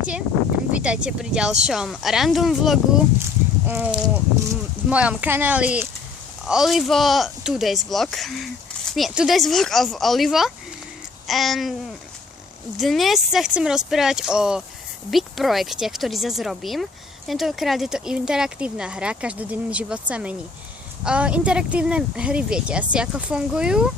Ahojte, vítajte pri ďalšom random vlogu v mojom kanáli Olivo Today's Vlog. Nie, Today's Vlog of Olivo. And dnes sa chcem rozprávať o big projekte, ktorý zase robím. Tentokrát je to interaktívna hra, každodenný život sa mení. Interaktívne hry viete asi ako fungujú.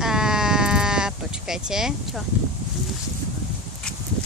A počkajte, čo?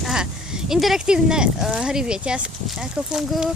Aha, interaktívne hry viete ako fungujú.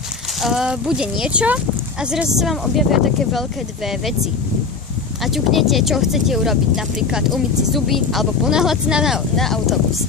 Bude niečo a zrazu sa vám objavia také veľké dve veci. A ťuknete, čo chcete urobiť, napríklad umyť si zuby alebo ponáhľať sa na autobus.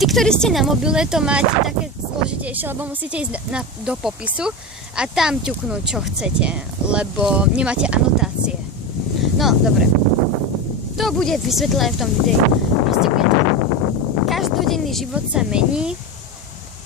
Tí, ktorí ste na mobile, to máte také zložitejšie, lebo musíte ísť do popisu a tam ťuknúť, čo chcete, lebo nemáte anotácie. No, dobre. To bude vysvetlené v tom videu. Proste bude to. Každodenný život sa mení,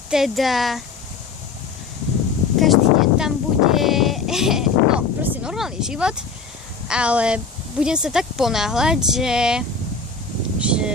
teda každý deň tam bude, no proste normálny život, ale budem sa tak ponáhľať, že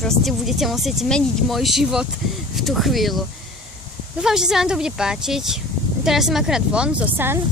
proste budete musieť meniť môj život v tú chvíľu. Dúfam, že sa vám to bude páčiť. Teraz som akorát von zo Sun.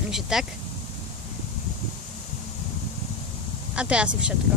Takže tak. A to je asi všetko.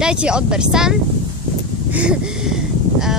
Dajte odber Sun,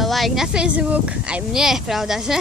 like na Facebook, aj mne, pravda, že?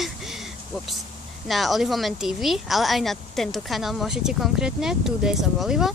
Ups. Na Olivoman TV, ale aj na tento kanál môžete konkrétne, Today's of Olivo,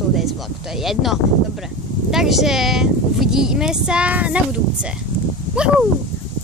Today's Vlog, to je jedno, dobre. Takže uvidíme sa na budúce. Woohoo!